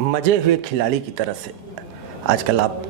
मजे हुए खिलाड़ी की तरह से आजकल आप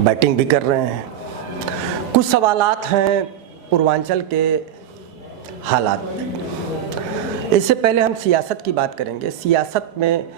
बैटिंग भी कर रहे हैं। कुछ सवालात हैं पूर्वांचल के हालात में। इससे पहले हम सियासत की बात करेंगे। सियासत में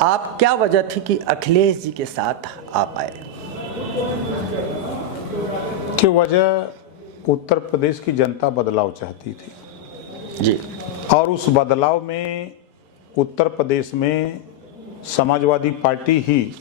आप क्या वजह थी कि अखिलेश जी के साथ आप आए? कि वजह उत्तर प्रदेश की जनता बदलाव चाहती थी जी, और उस बदलाव में उत्तर प्रदेश में समाजवादी पार्टी ही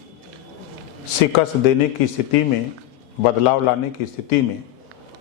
शिकस्त देने की स्थिति में, बदलाव लाने की स्थिति में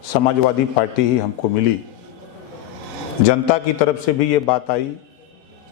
समाजवादी पार्टी ही हमको मिली। जनता की तरफ से भी ये बात आई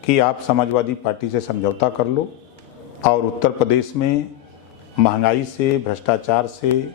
कि आप समाजवादी पार्टी से समझौता कर लो और उत्तर प्रदेश में महंगाई से, भ्रष्टाचार से,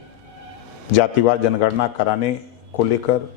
जातिवार जनगणना कराने को लेकर,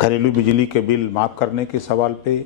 घरेलू बिजली के बिल माफ़ करने के सवाल पे,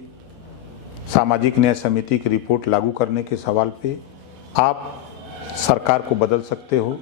सामाजिक न्याय समिति की रिपोर्ट लागू करने के सवाल पे आप सरकार को बदल सकते हो।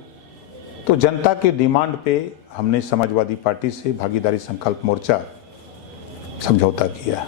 तो जनता के डिमांड पे हमने समाजवादी पार्टी से भागीदारी संकल्प मोर्चा समझौता किया।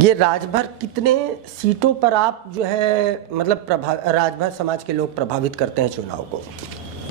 ये राजभर कितने सीटों पर आप जो है मतलब राजभर समाज के लोग प्रभावित करते हैं चुनाव को?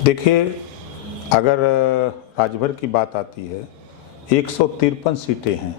देखिए, अगर राजभर की बात आती है 153 सीटें हैं,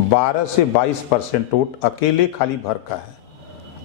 12 से 22% वोट अकेले खाली भर का है।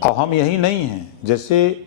और हम यही नहीं हैं, जैसे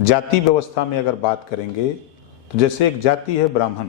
जाति व्यवस्था में अगर बात करेंगे तो जैसे एक जाति है ब्राह्मण,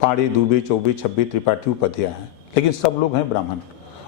पाड़े, दुबे, चौबे, छब्बे, त्रिपाठी, उपाध्याय हैं, लेकिन सब लोग हैं ब्राह्मण।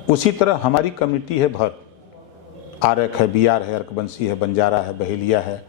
उसी तरह हमारी कम्युनिटी है भर, आरक है, बिहार है, अर्कवंशी है, बंजारा है, बहेलिया है।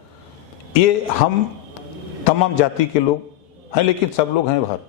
ये हम तमाम जाति के लोग हैं, लेकिन सब लोग हैं भर।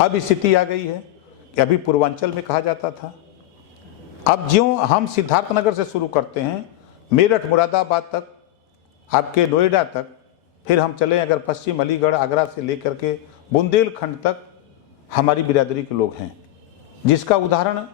अब स्थिति आ गई है कि अभी पूर्वांचल में कहा जाता था, अब ज्यों हम सिद्धार्थनगर से शुरू करते हैं, मेरठ, मुरादाबाद तक, आपके नोएडा तक, फिर हम चलें अगर पश्चिम अलीगढ़, आगरा से लेकर के बुंदेलखंड तक हमारी बिरादरी के लोग हैं। जिसका उदाहरण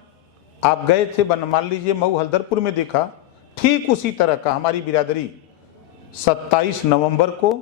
आप गए थे, मान लीजिए मऊ हल्दरपुर में देखा, ठीक उसी तरह का हमारी बिरादरी 27 नवंबर को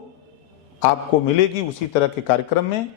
आपको मिलेगी। उसी तरह के कार्यक्रम में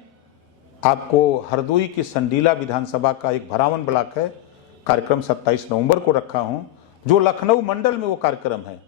आपको हरदोई की संडीला विधानसभा का एक भरावन ब्लॉक है, कार्यक्रम 27 नवंबर को रखा हूं, जो लखनऊ मंडल में वो कार्यक्रम है।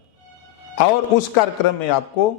और उस कार्यक्रम में आपको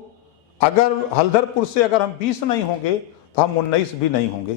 अगर हल्दरपुर से अगर हम 20 नहीं होंगे तो हम 19 भी नहीं होंगे।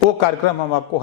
वो कार्यक्रम हम आपको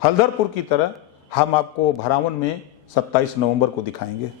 हल्दरपुर की तरह हम आपको भरावन में 27 नवंबर को दिखाएंगे।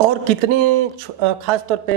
और कितने खास तौर पे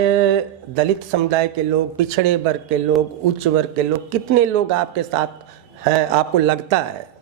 दलित समुदाय के लोग, पिछड़े वर्ग के लोग, उच्च वर्ग के लोग, कितने लोग आपके साथ हैं आपको लगता है?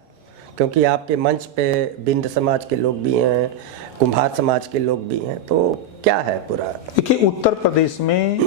क्योंकि आपके मंच पे बिंद समाज के लोग भी हैं, कुम्हार समाज के लोग भी हैं, तो क्या है पूरा? देखिए, उत्तर प्रदेश में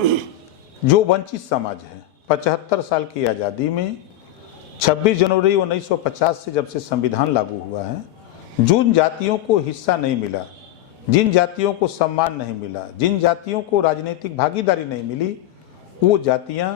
जो वंचित समाज है, 75 साल की आज़ादी में 26 जनवरी 1950 से जब से संविधान लागू हुआ है, जिन जातियों को हिस्सा नहीं मिला, जिन जातियों को सम्मान नहीं मिला, जिन जातियों को राजनीतिक भागीदारी नहीं मिली, वो जातियां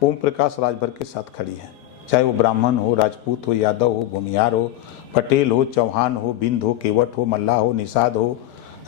ओम प्रकाश राजभर के साथ खड़ी हैं। चाहे वो ब्राह्मण हो, राजपूत हो, यादव हो, भूमिहार हो, पटेल हो, चौहान हो, बिंद हो, केवट हो, मल्लाह हो, निषाद हो,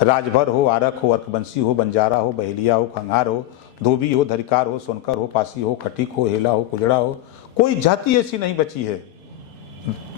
राजभर हो, आरक हो, अर्कवंशी हो, बंजारा हो, बहेलिया हो, खंगार हो, धोबी हो, धरिकार हो, सोनकर हो, पासी हो, खटीक हो, हेला हो, कुजड़ा हो, कोई जाति ऐसी नहीं बची है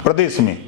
प्रदेश में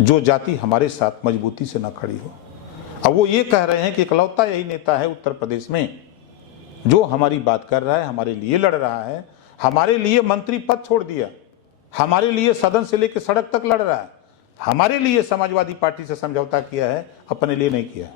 जो जाति हमारे साथ मजबूती से न खड़ी हो। अब वो ये कह रहे हैं कि इकलौता यही नेता है उत्तर प्रदेश में जो हमारी बात कर रहा है, हमारे लिए लड़ रहा है, हमारे लिए मंत्री पद छोड़ दिया, हमारे लिए सदन से लेकर सड़क तक लड़ रहा है, हमारे लिए समाजवादी पार्टी से समझौता किया है, अपने लिए नहीं किया।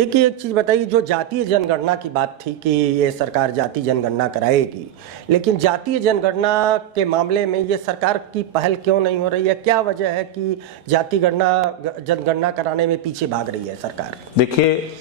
एक चीज़ बताइए, जो जातीय जनगणना की बात थी कि ये सरकार जातीय जनगणना कराएगी, लेकिन जातीय जनगणना के मामले में ये सरकार की पहल क्यों नहीं हो रही है? क्या वजह है कि जातीय जनगणना कराने में पीछे भाग रही है सरकार? देखिए,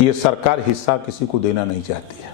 ये सरकार हिस्सा किसी को देना नहीं चाहती है।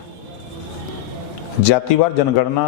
जातिवार जनगणना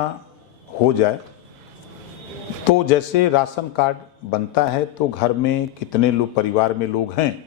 हो जाए तो जैसे राशन कार्ड बनता है तो घर में कितने लोग, परिवार में लोग हैं,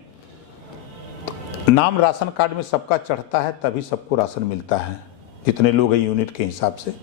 नाम राशन कार्ड में सबका चढ़ता है, तभी सबको राशन मिलता है, जितने लोग हैं यूनिट के हिसाब से।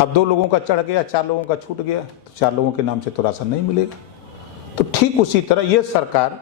अब 2 लोगों का चढ़ गया, 4 लोगों का छूट गया, तो 4 लोगों के नाम से तो राशन नहीं मिलेगा। तो ठीक उसी तरह ये सरकार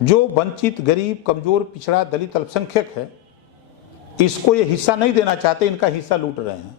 जो वंचित, गरीब, कमजोर, पिछड़ा, दलित, अल्पसंख्यक है, इसको ये हिस्सा नहीं देना चाहते, इनका हिस्सा लूट रहे हैं।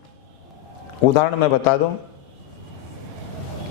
उदाहरण मैं बता दूं,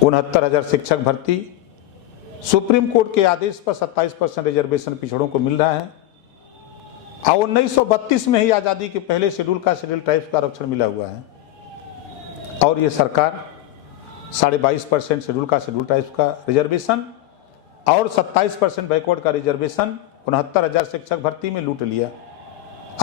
69,000 शिक्षक भर्ती, सुप्रीम कोर्ट के आदेश पर 27% रिजर्वेशन पिछड़ों को मिल रहा है। और 1932 में ही आज़ादी के पहले शेड्यूल का शेड्यूल ट्राइब्स का आरक्षण मिला हुआ है। और ये सरकार 22.5% शेड्यूल का शेड्यूल ट्राइब्स का रिजर्वेशन और 27% बैकवर्ड का रिजर्वेशन 69,000 शिक्षक भर्ती में लूट लिया।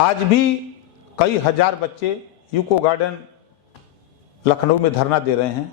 आज भी कई हजार बच्चे यूको गार्डन लखनऊ में धरना दे रहे हैं।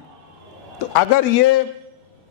तो अगर ये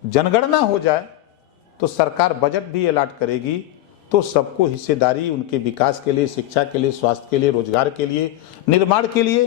जनगणना हो जाए तो सरकार बजट भी अलॉट करेगी, तो सबको हिस्सेदारी उनके विकास के लिए, शिक्षा के लिए, स्वास्थ्य के लिए, रोजगार के लिए, निर्माण के लिए,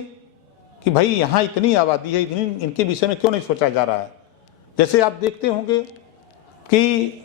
कि भाई यहाँ इतनी आबादी है, इतनी इनके विषय में क्यों नहीं सोचा जा रहा है। जैसे आप देखते होंगे कि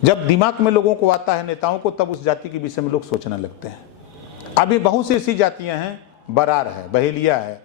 जब दिमाग में लोगों को आता है नेताओं को, तब उस जाति के विषय में लोग सोचने लगते हैं। अभी बहुत सी ऐसी जातियां हैं, बरार है, बहेलिया है,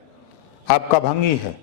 आपका भंगी है।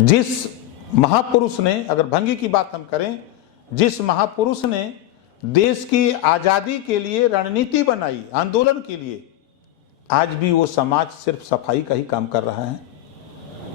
जिस महापुरुष ने, अगर भंगी की बात हम करें, जिस महापुरुष ने देश की आजादी के लिए रणनीति बनाई, आंदोलन के लिए, आज भी वो समाज सिर्फ सफाई का ही काम कर रहा है।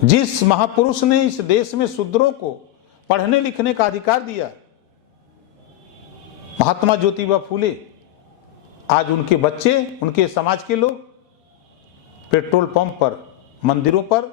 जिस महापुरुष ने इस देश में शूद्रों को पढ़ने लिखने का अधिकार दिया, महात्मा ज्योतिबा फूले, आज उनके बच्चे, उनके समाज के लोग पेट्रोल पंप पर, मंदिरों पर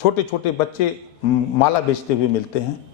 छोटे छोटे बच्चे माला बेचते हुए मिलते हैं।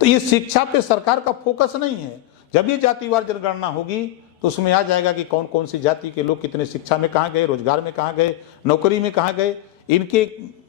तो ये शिक्षा पे सरकार का फोकस नहीं है। जब ये जातिवार जनगणना होगी तो उसमें आ जाएगा कि कौन कौन सी जाति के लोग कितने शिक्षा में कहाँ गए, रोजगार में कहाँ गए, नौकरी में कहाँ गए, इनके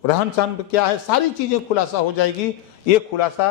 रहन सहन क्या है, सारी चीजें खुलासा हो जाएगी। ये खुलासा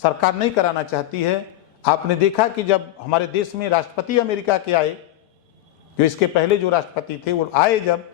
सरकार नहीं कराना चाहती है। आपने देखा कि जब हमारे देश में राष्ट्रपति अमेरिका के आए, जो इसके पहले जो राष्ट्रपति थे वो आए जब,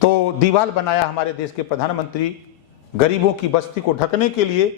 तो दीवार बनाया हमारे देश के प्रधानमंत्री गरीबों की बस्ती को ढकने के लिए,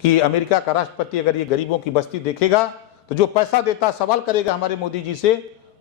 कि अमेरिका का राष्ट्रपति अगर ये गरीबों की बस्ती देखेगा तो जो पैसा देता सवाल करेगा हमारे मोदी जी से,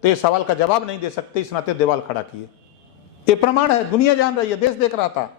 तो ये सवाल का जवाब नहीं दे सकते, इस नाते दीवार खड़ा किए। ये प्रमाण है, दुनिया जान रही है, देश देख रहा था।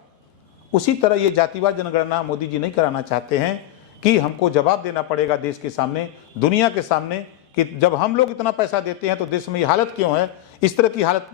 उसी तरह ये जातिवार जनगणना मोदी जी नहीं कराना चाहते हैं कि हमको जवाब देना पड़ेगा देश के सामने, दुनिया के सामने, कि जब हम लोग इतना पैसा देते हैं तो देश में ये हालत क्यों है, इस तरह की हालत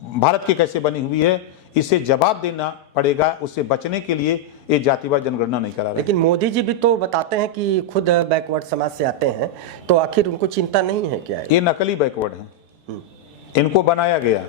भारत की कैसे बनी हुई है, इसे जवाब देना पड़ेगा। उससे बचने के लिए ये जातिवार जनगणना नहीं करा रहे। लेकिन मोदी जी भी तो बताते हैं कि खुद बैकवर्ड समाज से आते हैं, तो आखिर उनको चिंता नहीं है क्या? ये नकली बैकवर्ड है, इनको बनाया गया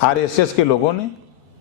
आरएसएस के लोगों ने।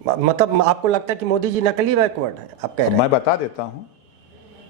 मतलब आपको लगता है कि मोदी जी नकली बैकवर्ड है? आप कह रहे हैं। मैं बता देता हूं,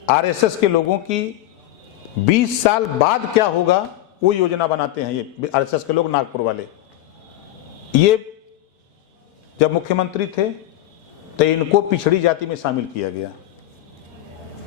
आरएसएस के लोगों की 20 साल बाद क्या होगा वो योजना बनाते हैं ये आरएसएस के लोग, नागपुर वाले। ये जब मुख्यमंत्री थे तो इनको पिछड़ी जाति में शामिल किया गया।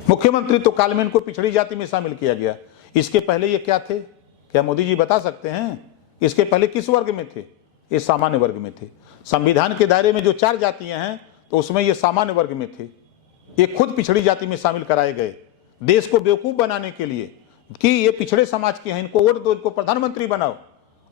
मुख्यमंत्री तो काल में इनको पिछड़ी जाति में शामिल किया गया। इसके पहले ये क्या थे, क्या मोदी जी बता सकते हैं? इसके पहले किस वर्ग में थे? ये सामान्य वर्ग में थे। संविधान के दायरे में जो 4 जातियां हैं तो उसमें ये सामान्य वर्ग में थे। ये खुद पिछड़ी जाति में शामिल कराए गए देश को बेवकूफ बनाने के लिए, कि ये पिछड़े समाज के हैं, इनको वोट दो, इनको प्रधानमंत्री बनाओ।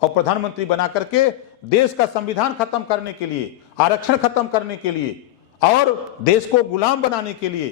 और प्रधानमंत्री बना करके देश का संविधान खत्म करने के लिए, आरक्षण खत्म करने के लिए और देश को गुलाम बनाने के लिए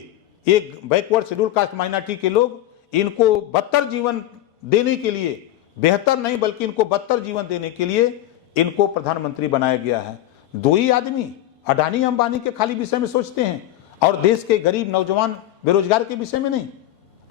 एक बैकवर्ड शेड्यूल कास्ट माइनॉरिटी के लोग, इनको बदतर जीवन देने के लिए, बेहतर नहीं बल्कि इनको बदतर जीवन देने के लिए इनको प्रधानमंत्री बनाया गया है। 2 ही आदमी अडानी अंबानी के खाली विषय में सोचते हैं और देश के गरीब नौजवान बेरोजगार के विषय में नहीं।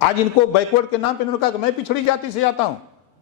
आज इनको बैकवर्ड के नाम पे इन्होंने कहा कि मैं पिछड़ी जाति से आता हूं,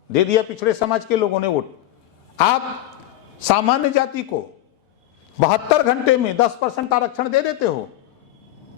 दे दिया पिछड़े समाज के लोगों ने वोट। आप सामान्य जाति को 72 घंटे में 10% आरक्षण दे देते हो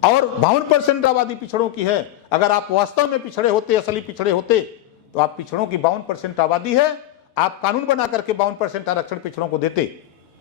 और 52% आबादी पिछड़ों की है। अगर आप वास्तव में पिछड़े होते, असली पिछड़े होते, तो आप पिछड़ों की 52% आबादी है, आप कानून बना करके 52% आरक्षण पिछड़ों को देते।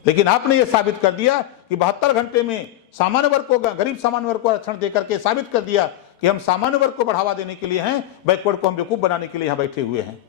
लेकिन आपने यह साबित कर दिया कि 72 घंटे में सामान्य वर्ग को, गरीब सामान्य वर्ग को आरक्षण देकर के साबित कर दिया कि हम सामान्य वर्ग को बढ़ावा देने के लिए हैं, बैकवर्ड को हम बेवकूफ बनाने के लिए यहां बैठे हुए हैं।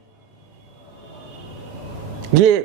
ये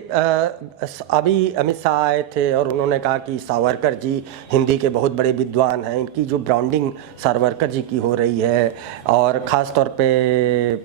अभी अमित शाह आए थे और उन्होंने कहा कि सावरकर जी हिंदी के बहुत बड़े विद्वान हैं। इनकी जो ब्रांडिंग सावरकर जी की हो रही है और ख़ास तौर पे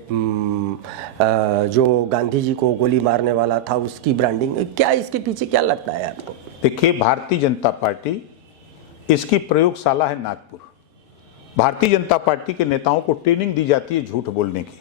जो गांधी जी को गोली मारने वाला था उसकी ब्रांडिंग, क्या इसके पीछे क्या लगता है आपको? देखिए, भारतीय जनता पार्टी, इसकी प्रयोगशाला है नागपुर। भारतीय जनता पार्टी के नेताओं को ट्रेनिंग दी जाती है झूठ बोलने की,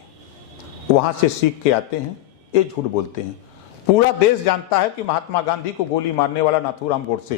वहाँ से सीख के आते हैं, ये झूठ बोलते हैं। पूरा देश जानता है कि महात्मा गांधी को गोली मारने वाला नाथूराम गोडसे,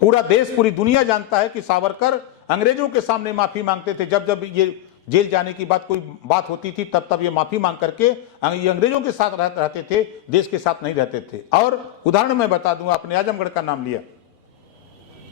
पूरा देश, पूरी दुनिया जानता है कि सावरकर अंग्रेजों के सामने माफी मांगते थे। जब जब ये जेल जाने की बात कोई बात होती थी तब ये माफी मांग करके ये अंग्रेजों के साथ रहते थे, देश के साथ नहीं रहते थे। और उदाहरण मैं बता दूं, आपने आजमगढ़ का नाम लिया,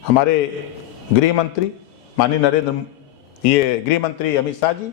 हमारे गृह मंत्री माननीय गृह मंत्री अमित शाह जी,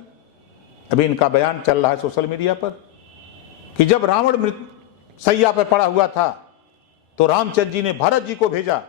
अभी इनका बयान चल रहा है सोशल मीडिया पर कि जब रावण सैया पर पड़ा हुआ था तो रामचंद्र जी ने भरत जी को भेजा,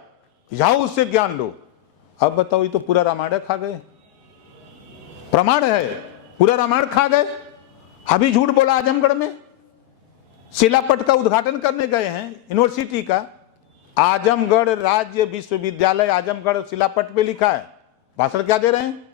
जाओ उससे ज्ञान लो। अब बताओ, ये तो पूरा रामायण खा गए, प्रमाण है, पूरा रामायण खा गए। अभी झूठ बोला आजमगढ़ में, शिलापट का उद्घाटन करने गए हैं यूनिवर्सिटी का, आजमगढ़ राज्य विश्वविद्यालय आजमगढ़ शिलापट पे लिखा है, भाषण क्या दे रहे हैं?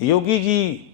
योगी जी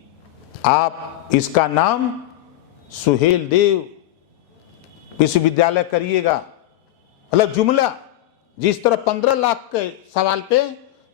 आप इसका नाम सुहेल देव विश्वविद्यालय करिएगा। मतलब जुमला, जिस तरह 15 लाख के सवाल पे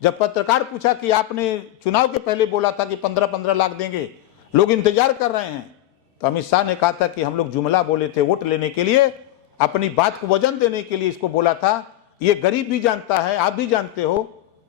जब पत्रकार पूछा कि आपने चुनाव के पहले बोला था कि 15-15 लाख देंगे, लोग इंतजार कर रहे हैं, तो अमित शाह ने कहा था कि हम लोग जुमला बोले थे वोट लेने के लिए, अपनी बात को वजन देने के लिए इसको बोला था। ये गरीब भी जानता है, आप भी जानते हो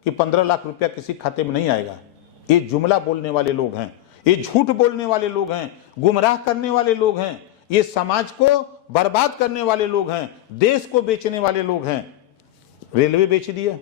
कि 15 लाख रुपया किसी खाते में नहीं आएगा। ये जुमला बोलने वाले लोग हैं, ये झूठ बोलने वाले लोग हैं, गुमराह करने वाले लोग हैं, ये समाज को बर्बाद करने वाले लोग हैं, देश को बेचने वाले लोग हैं। रेलवे बेच दिया,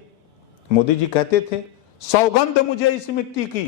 मोदी जी कहते थे सौगंध मुझे इस मिट्टी की,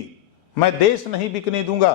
मैं देश नहीं बिकने दूंगा।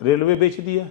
रेलवे बेच दिया,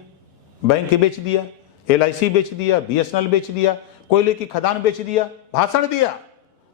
बैंक बेच दिया, LIC बेच दिया, BSNL बेच दिया, कोयले की खदान बेच दिया, भाषण दिया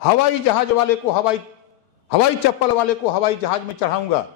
हवाई जहाज वाले को हवाई चप्पल वाले को हवाई जहाज में चढ़ाऊंगा,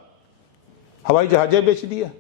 हवाई जहाजें बेच दिया।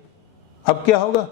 अब क्या होगा?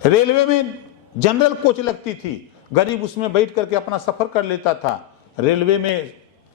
रेलवे में जनरल कोच लगती थी, गरीब उसमें बैठ करके अपना सफर कर लेता था, रेलवे में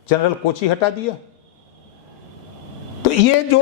जनरल कोच ही हटा दिया। तो ये जो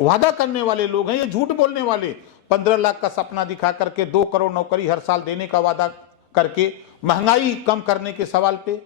वादा करने वाले लोग हैं, ये झूठ बोलने वाले, 15 लाख का सपना दिखा करके 2 करोड़ नौकरी हर साल देने का वादा करके महंगाई कम करने के सवाल पे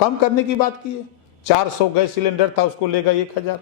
कम करने की बात की है। 400 गैस सिलेंडर था, उसको ले गए 1000,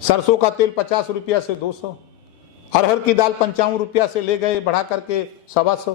सरसों का तेल 50 रुपया से 200, अरहर की दाल 55 रुपया से ले गए बढ़ा करके 125,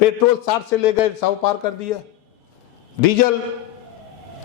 पेट्रोल 60 से ले गए 100 पार कर दिया, डीजल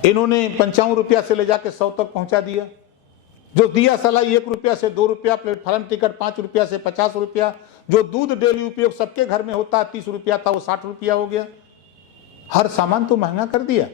इन्होंने 55 रुपया से ले जाके 100 तक पहुंचा दिया। जो दिया सलाई 1 रुपया से 2 रुपया, प्लेटफॉर्म टिकट 5 रुपया से 50 रुपया, जो दूध डेली उपयोग सबके घर में होता है 30 रुपया था, वो 60 रुपया हो गया। हर सामान तो महंगा कर दिया।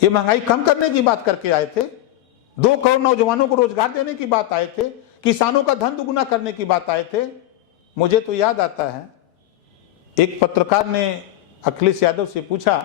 ये महंगाई कम करने की बात करके आए थे, 2 करोड़ नौजवानों को रोजगार देने की बात आए थे, किसानों का धन दुगुना करने की बात आए थे। मुझे तो याद आता है, एक पत्रकार ने अखिलेश यादव से पूछा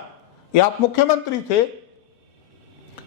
कि आप मुख्यमंत्री थे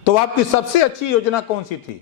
तो आपकी सबसे अच्छी योजना कौन सी थी,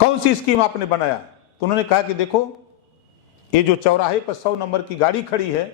कौन सी स्कीम आपने बनाया? तो उन्होंने कहा कि देखो, ये जो चौराहे पर 100 नंबर की गाड़ी खड़ी है,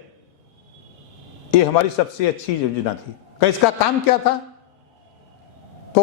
ये हमारी सबसे अच्छी योजना थी। क्या इसका काम क्या था? तो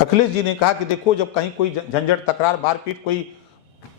अखिलेश जी ने कहा कि देखो, जब कहीं कोई झंझट, तकरार, मारपीट, कोई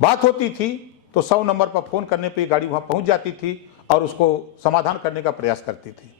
बात होती थी तो 100 नंबर पर फोन करने पे गाड़ी वहां पहुंच जाती थी और उसको समाधान करने का प्रयास करती थी।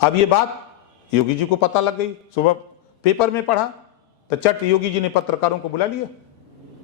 अब ये बात योगी जी को पता लग गई, सुबह पेपर में पढ़ा तो चट योगी जी ने पत्रकारों को बुला लिया,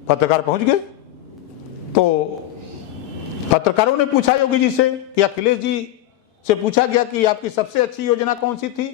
पत्रकार पहुंच गए। तो पत्रकारों ने पूछा योगी जी से कि अखिलेश जी से पूछा गया कि आपकी सबसे अच्छी योजना कौन सी थी?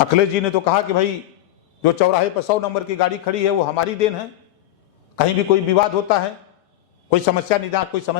अखिलेश जी ने तो कहा कि भाई, जो चौराहे पर 100 नंबर की गाड़ी खड़ी है वो हमारी देन है। कहीं भी कोई विवाद होता है, कोई समस्या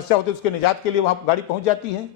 होती है, उसके निजात के लिए वहां गाड़ी पहुंच जाती है।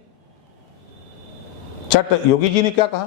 चट योगी जी ने क्या कहा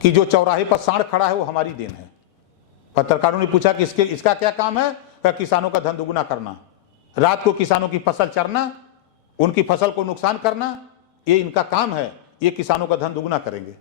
कि जो चौराहे पर सांड खड़ा है वो हमारी देन है। पत्रकारों ने पूछा कि इसका क्या काम है? क्या किसानों का धन दुगुना करना, रात को किसानों की फसल चरना, उनकी फसल को नुकसान करना, ये इनका काम है, ये किसानों का धन दुगुना करेंगे।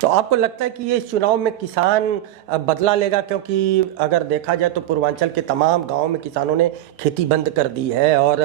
तो आपको लगता है कि ये चुनाव में किसान बदला लेगा? क्योंकि अगर देखा जाए तो पूर्वांचल के तमाम गांव में किसानों ने खेती बंद कर दी है और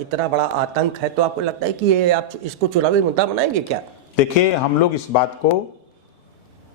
इतना बड़ा आतंक है, तो आपको लगता है कि ये आप इसको चुनावी मुद्दा बनाएंगे क्या? देखिए, हम लोग इस बात को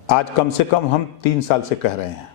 आज कम से कम हम 3 साल से कह रहे हैं।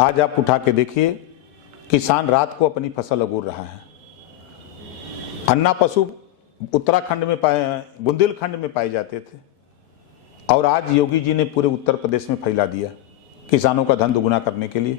आज आप उठा के देखिए, किसान रात को अपनी फसल उगोर रहा है। अन्ना पशु उत्तराखंड में बुंदेलखंड में पाए जाते थे और आज योगी जी ने पूरे उत्तर प्रदेश में फैला दिया किसानों का धन दुगुना करने के लिए।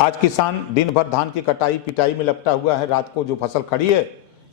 आज किसान दिन भर धान की कटाई पिटाई में लपटा हुआ है। रात को जो फसल खड़ी है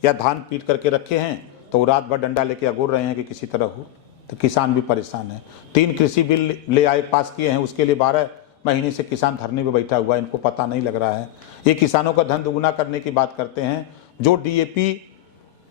या धान पीट करके रखे हैं तो रात भर डंडा लेके अगोर रहे हैं कि किसी तरह हो। तो किसान भी परेशान है। 3 कृषि बिल ले आए, पास किए हैं, उसके लिए 12 महीने से किसान धरने पे बैठा हुआ है, इनको पता नहीं लग रहा है। ये किसानों का धन दुगुना करने की बात करते हैं। जो डीएपी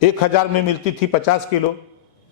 1000 में मिलती थी 50 किलो,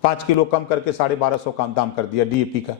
5 किलो कम करके 1250 का दाम कर दिया डीएपी का।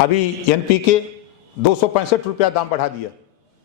अभी एनपीके 265 रुपया दाम बढ़ा दिया।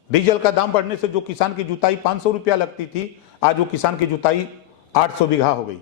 डीजल का दाम बढ़ने से जो किसान की जुताई 500 रुपया लगती थी, आज वो किसान की जुताई 800 बीघा हो गई।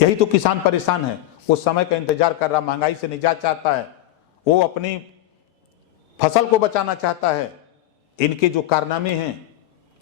यही तो किसान परेशान है, वो समय का इंतजार कर रहा, महंगाई से निजात चाहता है, वो अपनी फसल को बचाना चाहता है। इनके जो कारनामे हैं,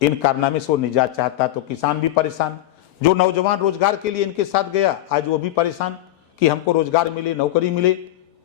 इन कारनामे से वो निजात चाहता है, तो किसान भी परेशान। जो नौजवान रोजगार के लिए इनके साथ गया, आज वो भी परेशान कि हमको रोजगार मिले, नौकरी मिले,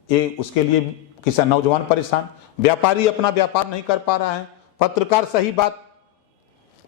ये उसके लिए किसान नौजवान परेशान। व्यापारी अपना व्यापार नहीं कर पा रहा है। पत्रकार सही बात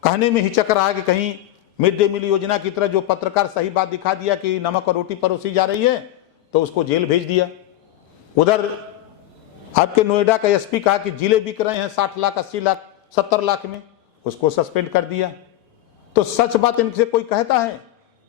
कहने में हिचक रहा है कि कहीं मिड डे मील योजना की तरह जो पत्रकार सही बात दिखा दिया कि नमक और रोटी परोसी जा रही है, तो उसको जेल भेज दिया। उधर आपके नोएडा का एसपी कहा कि जिले बिक रहे हैं 60 लाख, 80 लाख, 70 लाख में, उसको सस्पेंड कर दिया। तो सच बात इनसे कोई कहता है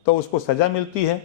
तो उसको सजा मिलती है।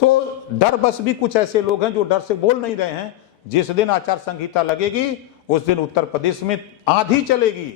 तो डर बस भी कुछ ऐसे लोग हैं जो डर से बोल नहीं रहे हैं। जिस दिन आचार संहिता लगेगी उस दिन उत्तर प्रदेश में आंधी चलेगी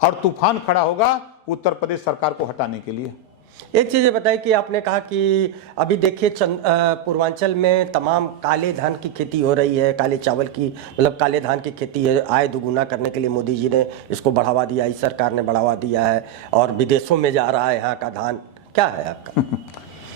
और तूफान खड़ा होगा उत्तर प्रदेश सरकार को हटाने के लिए। एक चीज़ ये बताइए कि आपने कहा कि अभी देखिए पूर्वांचल में तमाम काले धान की खेती हो रही है, काले चावल की, मतलब काले धान की खेती है। आय दुगुना करने के लिए मोदी जी ने इसको बढ़ावा दिया, इस सरकार ने बढ़ावा दिया है और विदेशों में जा रहा है यहाँ का धान। क्या है आपका?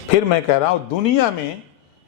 फिर मैं कह रहा हूँ, दुनिया में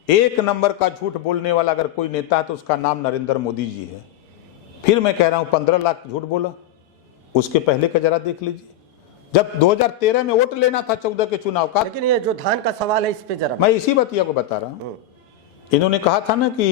1 नंबर का झूठ बोलने वाला अगर कोई नेता है तो उसका नाम नरेंद्र मोदी जी है। फिर मैं कह रहा हूँ 15 लाख झूठ बोला, उसके पहले का जरा देख लीजिए। जब 2013 में वोट लेना था 14 के चुनाव का। लेकिन ये जो धान का सवाल है इस पे जरा मैं इसी बतिया को बता रहा हूं। इन्होंने कहा था ना कि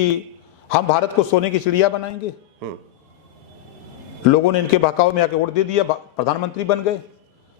हम भारत को सोने की चिड़िया बनाएंगे। लोगों ने इनके बहकावे में आके वोट दे दिया, प्रधानमंत्री बन गए,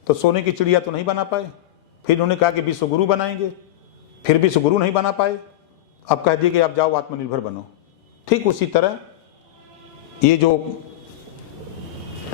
तो सोने की चिड़िया तो नहीं बना पाए। फिर इन्होंने कहा कि विश्व गुरु बनाएंगे, फिर विश्व गुरु नहीं बना पाए। अब कह दिए कि आप जाओ आत्मनिर्भर बनो। ठीक उसी तरह ये जो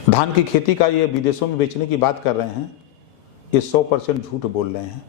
धान की खेती का ये विदेशों में बेचने की बात कर रहे हैं, ये 100% झूठ बोल रहे हैं।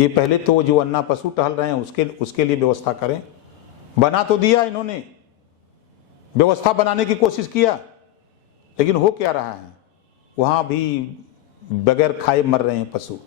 ये पहले तो जो अन्ना पशु टहल रहे हैं उसके लिए व्यवस्था करें। बना तो दिया इन्होंने, व्यवस्था बनाने की कोशिश किया, लेकिन हो क्या रहा है, वहाँ भी बगैर खाए मर रहे हैं पशु।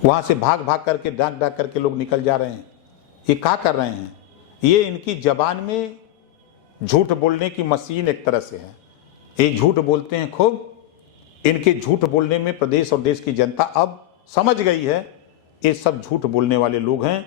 वहाँ से भाग भाग करके डांक डांक करके लोग निकल जा रहे हैं। ये क्या कर रहे हैं? ये इनकी जबान में झूठ बोलने की मशीन एक तरह से है। ये झूठ बोलते हैं खूब। इनके झूठ बोलने में प्रदेश और देश की जनता अब समझ गई है, ये सब झूठ बोलने वाले लोग हैं।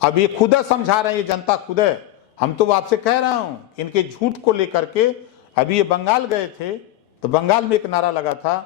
अब ये खुद समझा रहे हैं, ये जनता खुद है। हम तो आपसे कह रहा हूं, इनके झूठ को लेकर के अभी ये बंगाल गए थे तो बंगाल में एक नारा लगा था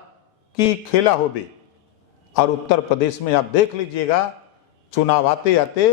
कि खेला हो बे, और उत्तर प्रदेश में आप देख लीजिएगा चुनाव आते आते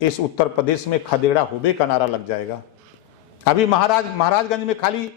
इस उत्तर प्रदेश में खदेड़ा होबे का नारा लग जाएगा। अभी महाराजगंज में खाली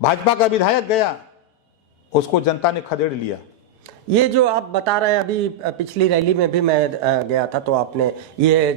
भाजपा का विधायक गया, उसको जनता ने खदेड़ लिया। ये जो आप बता रहे हैं, अभी पिछली रैली में भी मैं गया था तो आपने ये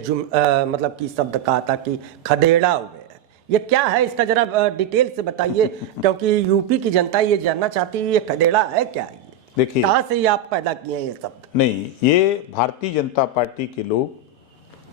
मतलब कि शब्द कहा था कि खदेड़ा हुए। ये क्या है, इसका जरा डिटेल से बताइए क्योंकि यूपी की जनता ये जानना चाहती है, ये खदेड़ा है क्या? ये देखिए, कहाँ से ये आप पैदा किए हैं ये शब्द? नहीं, ये भारतीय जनता पार्टी के लोग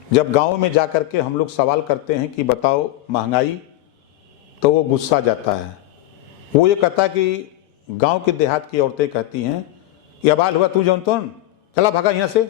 जब गांव में जाकर के हम लोग सवाल करते हैं कि बताओ महंगाई, तो वो गुस्सा जाता है। वो ये कहता है कि गांव के देहात की औरतें कहती हैं, ये बाल हुआ तू जौन तो चला भागा यहाँ से,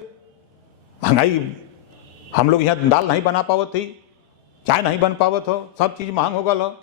महंगाई, हम लोग यहाँ दाल नहीं बना पावत थी, चाय नहीं बन पावत हो, सब चीज महंग हो गल हो।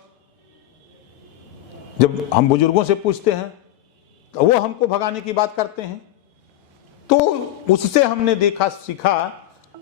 जब हम बुजुर्गों से पूछते हैं तो वो हमको भगाने की बात करते हैं। तो उससे हमने देखा सीखा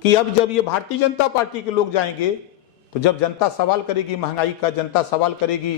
कि अब जब ये भारतीय जनता पार्टी के लोग जाएंगे तो जब जनता सवाल करेगी महंगाई का, जनता सवाल करेगी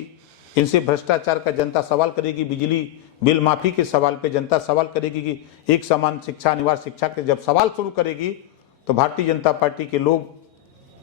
इनसे भ्रष्टाचार का, जनता सवाल करेगी बिजली बिल माफी के सवाल पे, जनता सवाल करेगी कि एक समान शिक्षा, अनिवार्य शिक्षा के जब सवाल शुरू करेगी तो भारतीय जनता पार्टी के लोग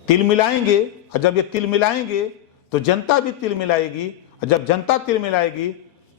तिल मिलाएंगे। और जब ये तिल मिलाएंगे तो जनता भी तिल मिलाएगी, और जब जनता तिल मिलाएगी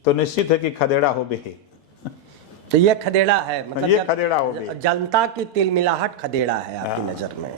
तो निश्चित है कि खदेड़ा हो बे। तो ये खदेड़ा है, मतलब ये खदेड़ा हो बे, जनता की तिल मिलाहट खदेड़ा है आपकी नज़र में।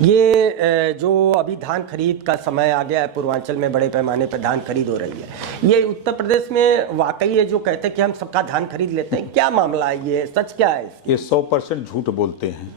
ये जो अभी धान खरीद का समय आ गया है, पूर्वांचल में बड़े पैमाने पर धान खरीद हो रही है, ये उत्तर प्रदेश में वाकई ये जो कहते हैं कि हम सबका धान खरीद लेते हैं, क्या मामला है, ये सच क्या है? ये 100% झूठ बोलते हैं।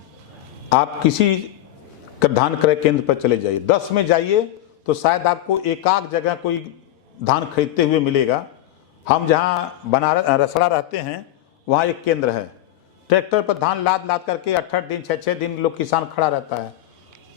आप किसी धान क्रय केंद्र पर चले जाइए, 10 में जाइए तो शायद आपको एकाक जगह कोई धान खरीदते हुए मिलेगा। हम जहाँ बनारस रसड़ा रहते हैं वहाँ एक केंद्र है, ट्रैक्टर पर धान लाद लाद करके 8 दिन 6 दिन लोग किसान खड़ा रहता है।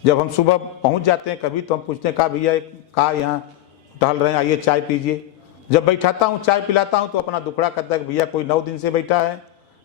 जब हम सुबह पहुँच जाते हैं कभी तो हम पूछते हैं कहा भैया कहा यहाँ टहल रहे हैं, आइए चाय पीजिए। जब बैठाता हूँ चाय पिलाता हूँ तो अपना दुखड़ा कहता है कि भैया कोई 9 दिन से बैठा है,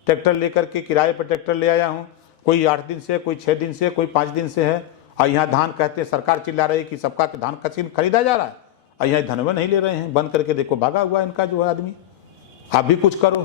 ट्रैक्टर लेकर के किराए पर ट्रैक्टर ले आया हूँ, कोई 8 दिन से, कोई 6 दिन से, कोई 5 दिन से है। और यहाँ धान कहते हैं सरकार चिल्ला रही है कि सबका धान खरीदा जा रहा है और यहाँ धनवे नहीं ले रहे हैं, बंद करके देखो भागा हुआ है इनका जो है आदमी, आप भी कुछ करो।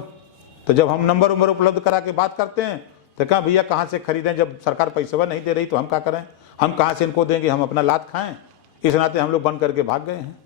तो जब हम नंबर उपलब्ध करा के बात करते हैं तो कहा भैया कहाँ से खरीदें, जब सरकार पैसा नहीं दे रही तो हम क्या करें, हम कहाँ से इनको देंगे, हम अपना लात खाएं। इस नाते हम लोग बंद करके भाग गए हैं।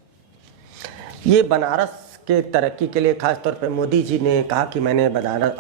ये बनारस के तरक्की के लिए खास तौर पे मोदी जी ने कहा कि मैंने बनारस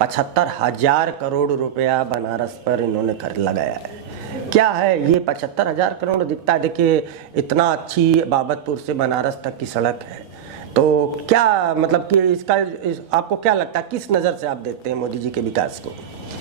75,000 करोड़ रुपया बनारस पर इन्होंने कर लगाया है। क्या है ये 75,000 करोड़? दिखता है, देखिए इतना अच्छी बाबतपुर से बनारस तक की सड़क है, तो क्या मतलब कि आपको क्या लगता है, किस नज़र से आप देखते हैं मोदी जी के विकास को?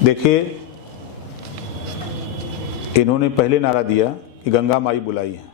देखिए, इन्होंने पहले नारा दिया कि गंगा माई बुलाई है,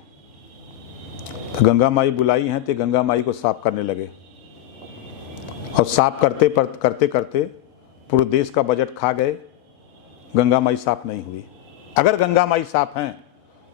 तो गंगा माई बुलाई हैं तो गंगा माई को साफ करने लगे और साफ करते करते पूरे देश का बजट खा गए, गंगा माई साफ नहीं हुई। अगर गंगा माई साफ हैं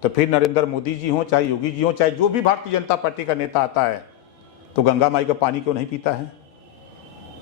तो फिर नरेंद्र मोदी जी हों, चाहे योगी जी हों, चाहे जो भी भारतीय जनता पार्टी का नेता आता है तो गंगा माई का पानी क्यों नहीं पीता है?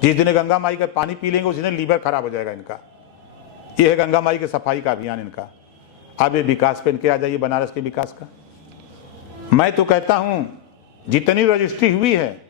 जिस दिन गंगा माई का पानी पी लेंगे उस दिन लीवर खराब हो जाएगा इनका। ये है गंगा माई के सफाई का अभियान इनका। अब ये विकास पे इनके आ जाइए, बनारस के विकास का। मैं तो कहता हूं जितनी रजिस्ट्री हुई है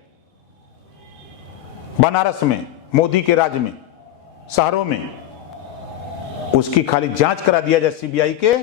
बनारस में, मोदी के राज में, शहरों में, उसकी खाली जांच करा दिया जाए सीबीआई के,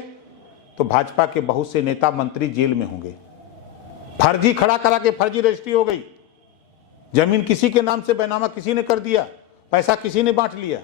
तो भाजपा के बहुत से नेता मंत्री जेल में होंगे। फर्जी खड़ा करा के फर्जी रजिस्ट्री हो गई, जमीन किसी के नाम से बैनामा किसी ने कर दिया, पैसा किसी ने बांट लिया,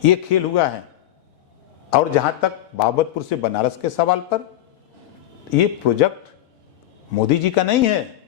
ये खेल हुआ है। और जहां तक बाबतपुर से बनारस के सवाल पर, ये प्रोजेक्ट मोदी जी का नहीं है,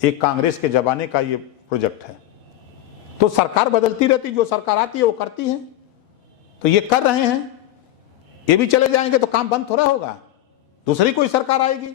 एक कांग्रेस के जमाने का ये प्रोजेक्ट है। तो सरकार बदलती रहती, जो सरकार आती है वो करती है, तो ये कर रहे हैं, ये भी चले जाएंगे तो काम बंद थोड़ा होगा, दूसरी कोई सरकार आएगी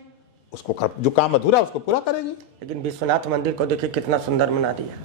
उसको जो काम अधूरा है उसको पूरा करेगी। लेकिन विश्वनाथ मंदिर को देखिए कितना सुंदर बना दिया,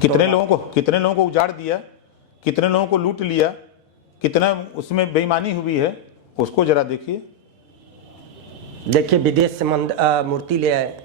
कितने लोगों को उजाड़ दिया, कितने लोगों को लूट लिया, कितना उसमें बेईमानी हुई है, उसको जरा देखिए। देखिए विदेश से मूर्ति ले आए,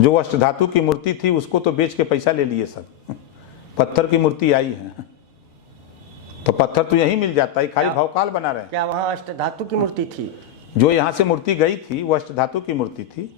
जो अष्टधातु की मूर्ति थी उसको तो बेच के पैसा ले लिए सब, पत्थर की मूर्ति आई है, तो पत्थर तो यही मिल जाता है, खाली भौकाल बना रहे हैं। क्या वहाँ अष्टधातु की मूर्ति थी? जो यहाँ से मूर्ति गई थी वो अष्टधातु की मूर्ति थी,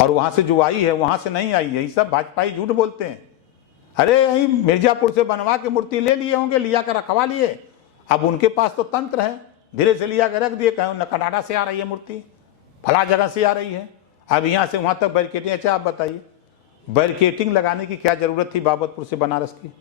और वहां से जो आई है वहां से नहीं आई है। यही सब भाजपाई झूठ बोलते हैं। अरे यही मिर्जापुर से बनवा के मूर्ति ले लिए होंगे, लिया कर रखवा लिए, अब उनके पास तो तंत्र है, धीरे से लिया कर रख दिए, कहीं कनाडा से आ रही है मूर्ति, फला जगह से आ रही है, अब यहाँ से वहाँ तक बैरिकेटिंग। अच्छा आप बताइए, बैरिकेटिंग लगाने की क्या जरूरत थी बाबतपुर से बनारस की?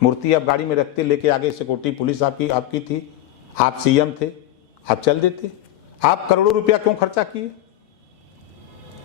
मूर्ति आप गाड़ी में रखते, लेके आगे सिक्योरिटी पुलिस आपकी थी, आप सीएम थे, आप चल देते। आप करोड़ों रुपया क्यों खर्चा किए?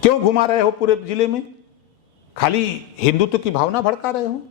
क्यों घुमा रहे हो पूरे जिले में? खाली हिंदुत्व की भावना भड़का रहे हो?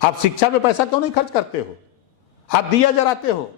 आप शिक्षा पे पैसा क्यों नहीं खर्च करते हो? आप दिया जलाते हो,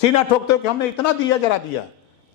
सीना ठोकते हो कि हमने इतना दिया जला दिया।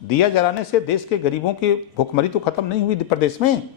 दिया जलाने से देश के गरीबों की भूखमरी तो खत्म नहीं हुई प्रदेश में,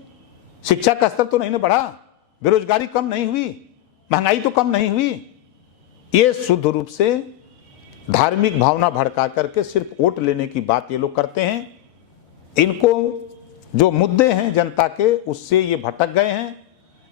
शिक्षा का स्तर तो नहीं ना बढ़ा, बेरोजगारी कम नहीं हुई, महंगाई तो कम नहीं हुई। ये शुद्ध रूप से धार्मिक भावना भड़का करके सिर्फ वोट लेने की बात ये लोग करते हैं। इनको जो मुद्दे हैं जनता के, उससे ये भटक गए हैं।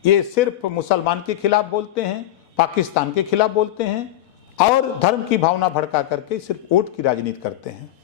ये सिर्फ मुसलमान के खिलाफ बोलते हैं, पाकिस्तान के खिलाफ बोलते हैं और धर्म की भावना भड़का करके सिर्फ वोट की राजनीति करते हैं।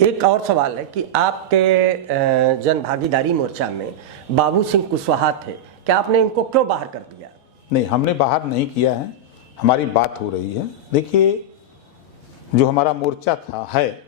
एक और सवाल है कि आपके जन भागीदारी मोर्चा में बाबू सिंह कुशवाहा थे, क्या आपने इनको क्यों बाहर कर दिया? नहीं, हमने बाहर नहीं किया है, हमारी बात हो रही है। देखिए, जो हमारा मोर्चा था है,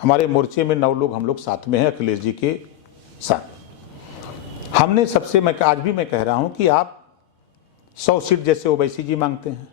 हमारे मोर्चे में 9 लोग हम लोग साथ में हैं अखिलेश जी के साथ। हमने सबसे, आज भी मैं कह रहा हूं कि आप 100 सीट जैसे ओवैसी जी मांगते हैं,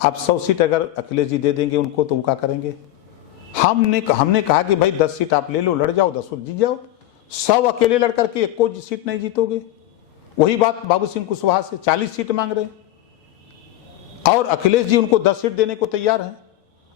आप 100 सीट अगर अखिलेश जी दे देंगे उनको तो वो क्या करेंगे? हमने कहा कि भाई 10 सीट आप ले लो, लड़ जाओ, 10 जीत जाओ। 100 अकेले लड़ करके एक को सीट नहीं जीतोगे। वही बात बाबू सिंह कुशवाहा से 40 सीट मांग रहे हैं और अखिलेश जी उनको 10 सीट देने को तैयार हैं।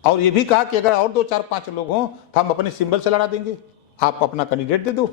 और ये भी कहा कि अगर और 2, 4, 5 लोग हों तो हम अपने सिंबल से लड़ा देंगे, आप अपना कैंडिडेट दे दो।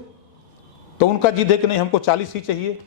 तो उनका जिद है कि नहीं हमको 40 ही चाहिए,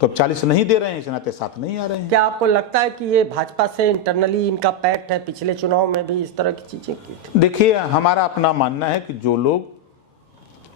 तो अब 40 नहीं दे रहे हैं, इस नाते साथ नहीं आ रहे हैं। क्या आपको लगता है कि ये भाजपा से इंटरनली इनका पैक्ट है? पिछले चुनाव में भी इस तरह की चीजें की थी। देखिए, हमारा अपना मानना है कि जो लोग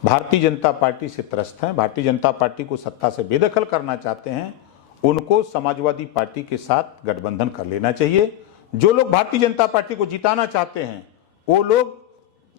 भारतीय जनता पार्टी से त्रस्त हैं, भारतीय जनता पार्टी को सत्ता से बेदखल करना चाहते हैं, उनको समाजवादी पार्टी के साथ गठबंधन कर लेना चाहिए। जो लोग भारतीय जनता पार्टी को जिताना चाहते हैं, वो लोग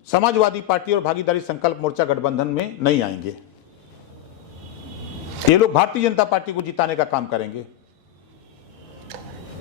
समाजवादी पार्टी और भागीदारी संकल्प मोर्चा गठबंधन में नहीं आएंगे। ये लोग भारतीय जनता पार्टी को जिताने का काम करेंगे।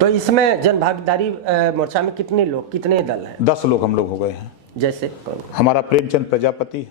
तो इसमें जन भागीदारी मोर्चा में कितने लोग, कितने दल हैं? 10 लोग हम लोग हो गए हैं। जैसे कौन? हमारा प्रेमचंद प्रजापति,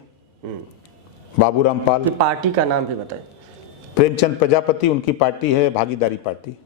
बाबूराम पाल। की पार्टी का नाम भी बताइए। प्रेमचंद प्रजापति उनकी पार्टी है भागीदारी पार्टी,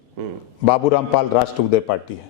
बाबूराम पाल राष्ट्र उदय पार्टी है,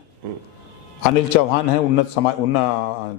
अनिल चौहान है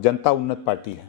जनता उन्नत पार्टी है,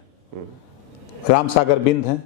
राम सागर बिंद है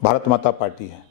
भारत माता पार्टी है,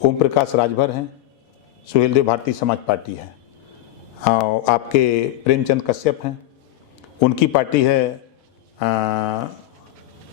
ओम प्रकाश राजभर हैं सुहेलदेव भारतीय समाज पार्टी है, आपके प्रेमचंद कश्यप हैं, उनकी पार्टी है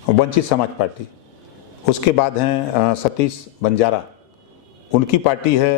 वंचित समाज पार्टी। उसके बाद हैं सतीश बंजारा, उनकी पार्टी है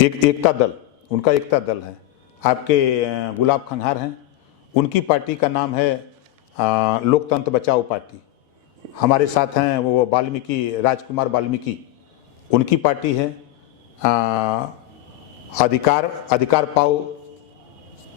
एकता दल, उनका एकता दल है। आपके गुलाब खंघार हैं, उनकी पार्टी का नाम है लोकतंत्र बचाओ पार्टी। हमारे साथ हैं वो वाल्मीकि, राजकुमार वाल्मीकि, उनकी पार्टी है अधिकार पाओ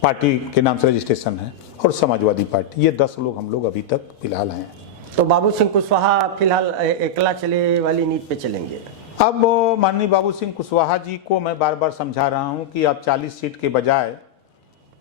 पार्टी के नाम से रजिस्ट्रेशन है, और समाजवादी पार्टी। ये 10 लोग हम लोग अभी तक फिलहाल हैं। तो बाबू सिंह कुशवाहा फिलहाल एकला चले वाली नीति पे चलेंगे। अब माननीय बाबू सिंह कुशवाहा जी को मैं बार बार समझा रहा हूं कि आप 40 सीट के बजाय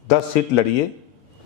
10 सीट लड़िए,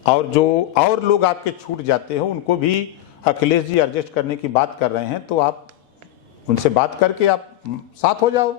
और जो और लोग आपके छूट जाते हो उनको भी अखिलेश जी एडजस्ट करने की बात कर रहे हैं, तो आप उनसे बात करके आप साथ हो जाओ।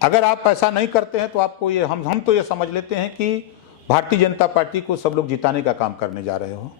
अगर आप ऐसा नहीं करते हैं तो आपको ये हम तो ये समझ लेते हैं कि भारतीय जनता पार्टी को सब लोग जिताने का काम करने जा रहे हो।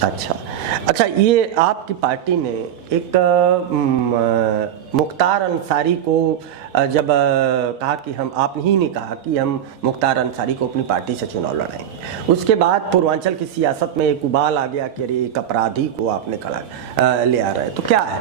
अच्छा, ये आपकी पार्टी ने एक मुख्तार अंसारी को जब कहा कि आप ही ने कहा कि हम मुख्तार अंसारी को अपनी पार्टी से चुनाव लड़ाएंगे, उसके बाद पूर्वांचल की सियासत में एक उबाल आ गया कि अरे एक अपराधी को आपने खड़ा ले आ रहे हैं, तो क्या है?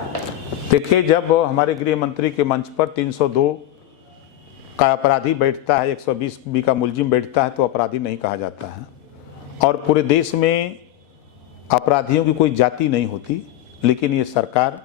देखिए, जब हमारे गृह मंत्री के मंच पर 302 का अपराधी बैठता है, 120B का मुलजिम बैठता है, तो अपराधी नहीं कहा जाता है। और पूरे देश में अपराधियों की कोई जाति नहीं होती, लेकिन ये सरकार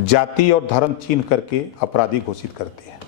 जाति और धर्म चिन्ह करके अपराधी घोषित करती है।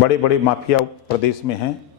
बड़े बड़े माफिया प्रदेश में हैं,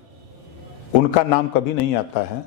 उनका नाम कभी नहीं आता है,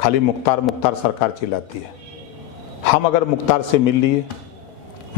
खाली मुख्तार सरकार चिल्लाती है। हम अगर मुख्तार से मिल लिए,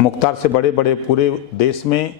मुख्तार से बड़े बड़े पूरे देश में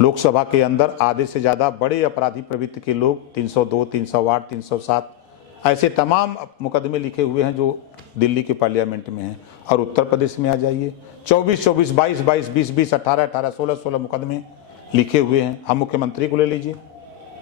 लोकसभा के अंदर आधे से ज़्यादा बड़े अपराधी प्रवृत्ति के लोग 302, 308, 307 ऐसे तमाम मुकदमे लिखे हुए हैं जो दिल्ली के पार्लियामेंट में हैं। और उत्तर प्रदेश में आ जाइए, 24, 22, 22, 20, 20, 18, 18, 16, 16 मुकदमे लिखे हुए हैं। हम मुख्यमंत्री को ले लीजिए,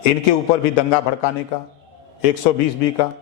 इनके ऊपर भी दंगा भड़काने का 120B का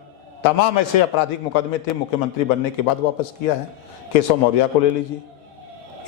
तमाम ऐसे आपराधिक मुकदमे थे, मुख्यमंत्री बनने के बाद वापस किया है। केशव मौर्य को ले लीजिए,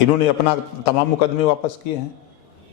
इन्होंने अपना तमाम मुकदमे वापस किए हैं।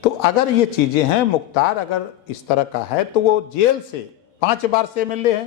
तो अगर ये चीज़ें हैं, मुख्तार अगर इस तरह का है तो वो जेल से 5 बार से MLA है,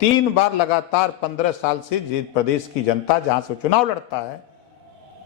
3 बार लगातार 15 साल से प्रदेश की जनता जहाँ से चुनाव लड़ता है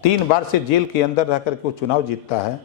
3 बार से जेल के अंदर रह करके वो चुनाव जीतता है।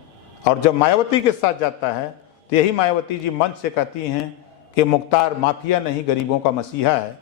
और जब मायावती के साथ जाता है तो यही मायावती जी मंच से कहती हैं कि मुख्तार माफिया नहीं गरीबों का मसीहा है,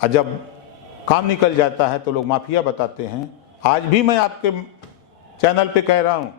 और जब काम निकल जाता है तो लोग माफिया बताते हैं। आज भी मैं आपके चैनल पे कह रहा हूँ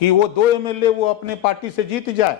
कि वो 2 MLA वो अपने पार्टी से जीत जाए,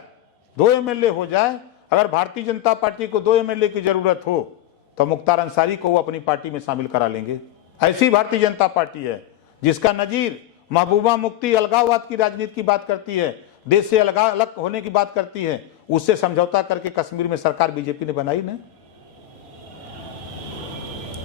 2 MLA हो जाए, अगर भारतीय जनता पार्टी को 2 MLA की जरूरत हो तो मुख्तार अंसारी को वो अपनी पार्टी में शामिल करा लेंगे। ऐसी भारतीय जनता पार्टी है जिसका नजीर महबूबा मुफ्ती अलगाववाद की राजनीति की बात करती है, देश से अलग होने की बात करती है, उससे समझौता करके कश्मीर में सरकार बीजेपी ने बनाई ना।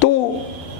तो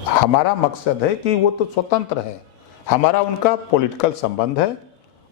हमारा मकसद है कि वो तो स्वतंत्र है, हमारा उनका पॉलिटिकल संबंध है,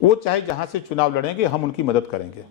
वो चाहे जहां से चुनाव लड़ेंगे हम उनकी मदद करेंगे।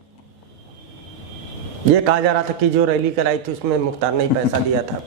ये कहा जा रहा था कि जो रैली कराई थी उसमें मुख्तार ने पैसा दिया था,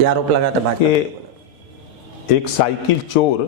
ये आरोप लगा था भाजपा। एक साइकिल चोर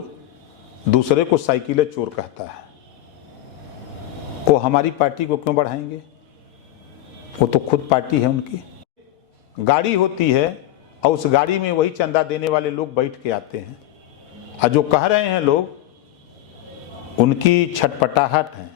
दूसरे को साइकिल चोर कहता है, वो हमारी पार्टी को क्यों बढ़ाएंगे? वो तो खुद पार्टी है उनकी। गाड़ी होती है और उस गाड़ी में वही चंदा देने वाले लोग बैठ के आते हैं। और जो कह रहे हैं लोग, उनकी छटपटाहट है,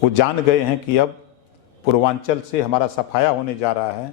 वो जान गए हैं कि अब पूर्वांचल से हमारा सफाया होने जा रहा है।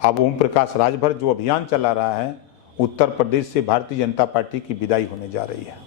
अब ओम प्रकाश राजभर जो अभियान चला रहा है, उत्तर प्रदेश से भारतीय जनता पार्टी की विदाई होने जा रही है।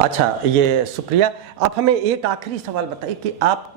अच्छा, ये शुक्रिया। आप हमें एक आखिरी सवाल बताइए कि आप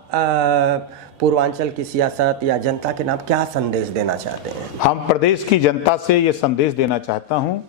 पूर्वांचल की सियासत या जनता के नाम क्या संदेश देना चाहते हैं? हम प्रदेश की जनता से ये संदेश देना चाहता हूँ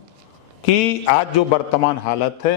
कि आज जो वर्तमान हालत है,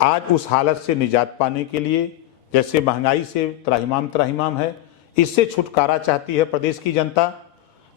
आज उस हालत से निजात पाने के लिए, जैसे महंगाई से त्राहिमाम है, इससे छुटकारा चाहती है प्रदेश की जनता।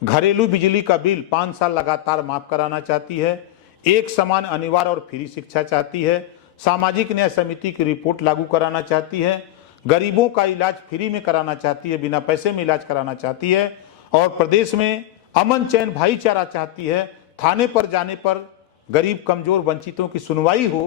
घरेलू बिजली का बिल 5 साल लगातार माफ कराना चाहती है। एक समान अनिवार्य और फ्री शिक्षा चाहती है। सामाजिक न्याय समिति की रिपोर्ट लागू कराना चाहती है। गरीबों का इलाज फ्री में कराना चाहती है, बिना पैसे में इलाज कराना चाहती है। और प्रदेश में अमन चैन भाईचारा चाहती है। थाने पर जाने पर गरीब कमजोर वंचितों की सुनवाई हो,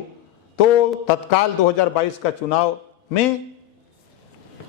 तो तत्काल 2022 का चुनाव में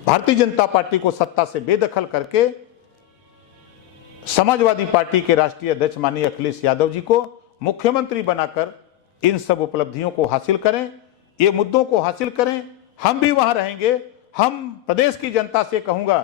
भारतीय जनता पार्टी को सत्ता से बेदखल करके समाजवादी पार्टी के राष्ट्रीय अध्यक्ष माननीय अखिलेश यादव जी को मुख्यमंत्री बनाकर इन सब उपलब्धियों को हासिल करें, ये मुद्दों को हासिल करें। हम भी वहां रहेंगे। हम प्रदेश की जनता से कहूंगा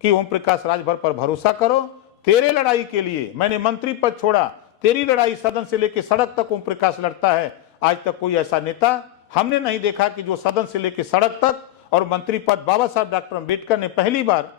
कि ओम प्रकाश राजभर पर भरोसा करो। तेरे लड़ाई के लिए मैंने मंत्री पद छोड़ा, तेरी लड़ाई सदन से लेकर सड़क तक ओम प्रकाश लड़ता है। आज तक कोई ऐसा नेता हमने नहीं देखा कि जो सदन से लेकर सड़क तक और मंत्री पद बाबा साहब डॉक्टर अम्बेडकर ने पहली बार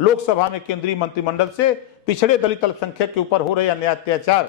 लोकसभा में केंद्रीय मंत्रिमंडल से पिछड़े दलित अल्पसंख्यक के ऊपर हो रहे अन्याय अत्याचार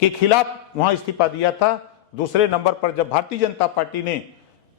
के खिलाफ वहां इस्तीफा दिया था। दूसरे नंबर पर जब भारतीय जनता पार्टी ने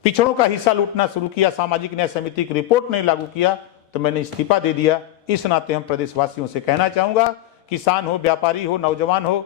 पिछड़ों का हिस्सा लूटना शुरू किया, सामाजिक न्याय समिति की रिपोर्ट नहीं लागू किया, तो मैंने इस्तीफा दे दिया। इस नाते हम प्रदेशवासियों से कहना चाहूंगा, किसान हो, व्यापारी हो, नौजवान हो,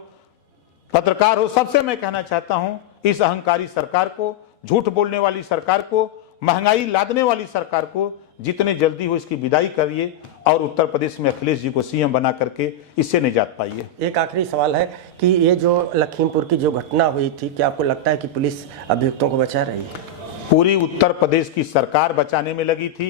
पत्रकार हो, सबसे मैं कहना चाहता हूं, इस अहंकारी सरकार को, झूठ बोलने वाली सरकार को, महंगाई लादने वाली सरकार को जितने जल्दी हो इसकी विदाई करिए और उत्तर प्रदेश में अखिलेश जी को सीएम बना करके इससे निजात पाइए। एक आखिरी सवाल है कि ये जो लखीमपुर की जो घटना हुई थी, क्या आपको लगता है कि पुलिस अभियुक्तों को बचा रही है? पूरी उत्तर प्रदेश की सरकार बचाने में लगी थी।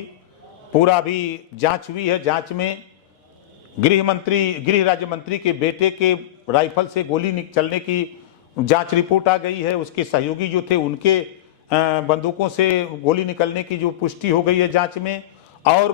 पूरा भी जांच हुई है। जांच में गृह राज्य मंत्री के बेटे के राइफल से गोली चलने की जांच रिपोर्ट आ गई है। उसके सहयोगी जो थे उनके बंदूकों से गोली निकलने की जो पुष्टि हो गई है जांच में। और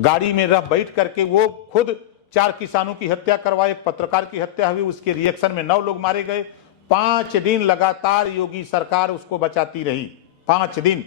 गाड़ी में रह बैठ करके वो खुद 4 किसानों की हत्या करवाए, एक पत्रकार की हत्या हुई, उसके रिएक्शन में 9 लोग मारे गए। 5 दिन लगातार योगी सरकार उसको बचाती रही। 5 दिन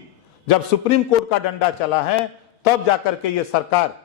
जब सुप्रीम कोर्ट का डंडा चला है तब जाकर के ये सरकार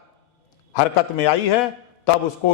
हरकत में आई है। तब उसको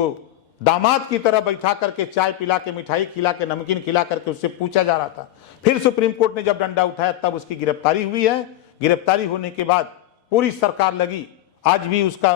दामाद की तरह बैठा करके चाय पिला के, मिठाई खिला के, नमकीन खिला करके उससे पूछा जा रहा था। फिर सुप्रीम कोर्ट ने जब डंडा उठाया तब उसकी गिरफ्तारी हुई है। गिरफ्तारी होने के बाद पूरी सरकार लगी। आज भी उसका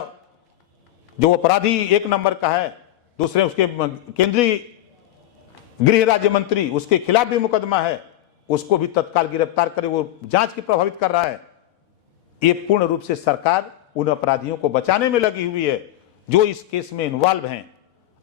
जो अपराधी 1 नंबर का है, दूसरे उसके केंद्रीय गृह राज्य मंत्री, उसके खिलाफ भी मुकदमा है, उसको भी तत्काल गिरफ्तार करे। वो जांच की प्रभावित कर रहा है। ये पूर्ण रूप से सरकार उन अपराधियों को बचाने में लगी हुई है जो इस केस में इन्वॉल्व हैं।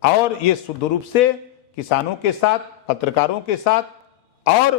और ये शुद्ध रूप से किसानों के साथ, पत्रकारों के साथ और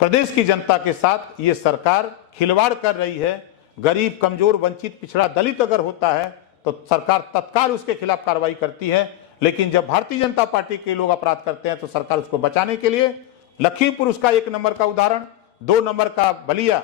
प्रदेश की जनता के साथ ये सरकार खिलवाड़ कर रही है। गरीब, कमजोर, वंचित, पिछड़ा, दलित अगर होता है तो सरकार तत्काल उसके खिलाफ कार्रवाई करती है। लेकिन जब भारतीय जनता पार्टी के लोग अपराध करते हैं तो सरकार उसको बचाने के लिए, लखीमपुर उसका 1 नंबर का उदाहरण, 2 नंबर का बलिया,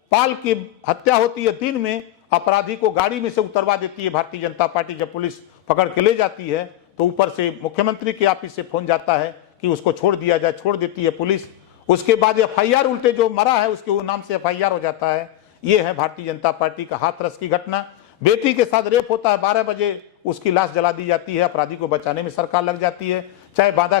पाल की हत्या होती है, दिन में अपराधी को गाड़ी में से उतरवा देती है भारतीय जनता पार्टी। जब पुलिस पकड़ के ले जाती है तो ऊपर से मुख्यमंत्री के ऑफिस से फोन जाता है कि उसको छोड़ दिया जाए, छोड़ देती है पुलिस। उसके बाद FIR उल्टे जो मरा है उसके नाम से FIR हो जाता है। ये है भारतीय जनता पार्टी का हाथरस की घटना। बेटी के साथ रेप होता है, 12 बजे उसकी लाश जला दी जाती है। अपराधी को बचाने में सरकार लग जाती है। चाहे बांदा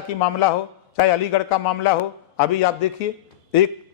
की मामला हो, चाहे अलीगढ़ का मामला हो। अभी आप देखिए, एक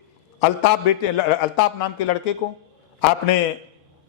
अल्ताफ नाम के लड़के को आपने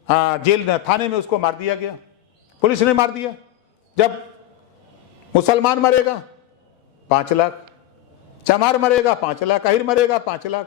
जेल थाने में उसको मार दिया गया, पुलिस ने मार दिया। जब मुसलमान मरेगा 5 लाख, चमार मरेगा 5 लाख, अहिर मरेगा 5 लाख,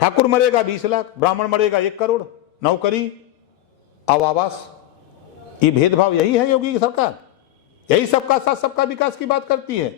ठाकुर मरेगा 20 लाख, ब्राह्मण मरेगा 1 करोड़। नौकरी, अब आवास, ये भेदभाव यही है योगी की सरकार। यही सबका साथ सबका विकास की बात करती है।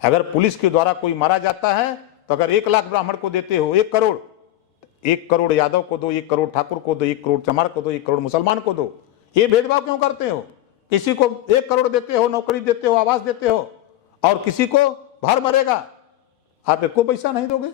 अगर पुलिस के द्वारा कोई मारा जाता है तो अगर 1 लाख ब्राह्मण को देते हो 1 करोड़, 1 करोड़ यादव को दो, 1 करोड़ ठाकुर को दो, 1 करोड़ चमार को दो, 1 करोड़ मुसलमान को दो। ये भेदभाव क्यों करते हो? किसी को 1 करोड़ देते हो, नौकरी देते हो, आवास देते हो, और किसी को भर मरेगा, आप एक को पैसा नहीं दोगे।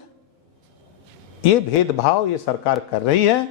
ये भेदभाव ये सरकार कर रही है,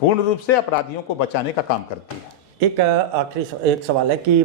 पूर्ण रूप से अपराधियों को बचाने का काम करती है। एक आखिरी एक सवाल है कि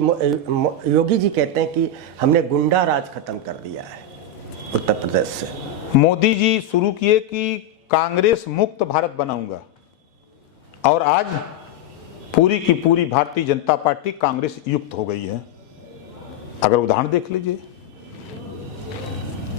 योगी जी कहते हैं कि हमने गुंडा राज खत्म कर दिया है उत्तर प्रदेश से। मोदी जी शुरू किए कि कांग्रेस मुक्त भारत बनाऊंगा, और आज पूरी की पूरी भारतीय जनता पार्टी कांग्रेस युक्त हो गई है। अगर उदाहरण देख लीजिए,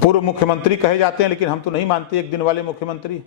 पूर्व मुख्यमंत्री कहे जाते हैं, लेकिन हम तो नहीं मानते एक दिन वाले मुख्यमंत्री,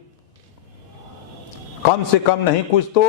कम से कम नहीं कुछ तो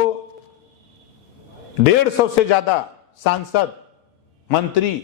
150 से ज्यादा सांसद मंत्री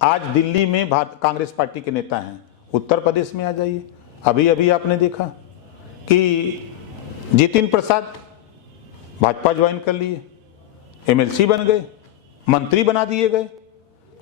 आज दिल्ली में कांग्रेस पार्टी के नेता हैं। उत्तर प्रदेश में आ जाइए, अभी अभी आपने देखा कि जितिन प्रसाद भाजपा ज्वाइन कर लिए, एमएलसी बन गए, मंत्री बना दिए गए।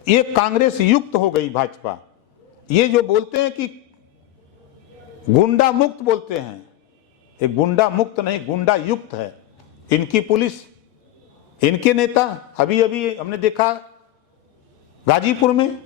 ये कांग्रेस युक्त हो गई भाजपा। ये जो बोलते हैं कि गुंडा मुक्त बोलते हैं, ये गुंडा मुक्त नहीं, गुंडा युक्त है। इनकी पुलिस, इनके नेता, अभी अभी हमने देखा गाजीपुर में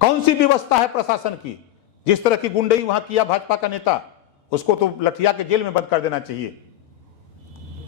कौन सी व्यवस्था है प्रशासन की, जिस तरह की गुंडई वहां किया भाजपा का नेता, उसको तो लठिया के जेल में बंद कर देना चाहिए।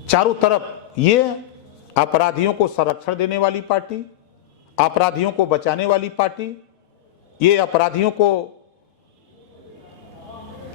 चारों तरफ ये अपराधियों को संरक्षण देने वाली पार्टी, अपराधियों को बचाने वाली पार्टी, ये अपराधियों को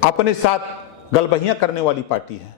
अपने साथ गलबहियां करने वाली पार्टी है।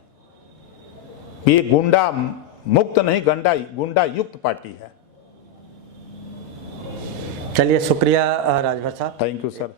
ये गुंडा मुक्त नहीं, गुंडा युक्त पार्टी है। चलिए, शुक्रिया राजभर साहब। Thank you sir.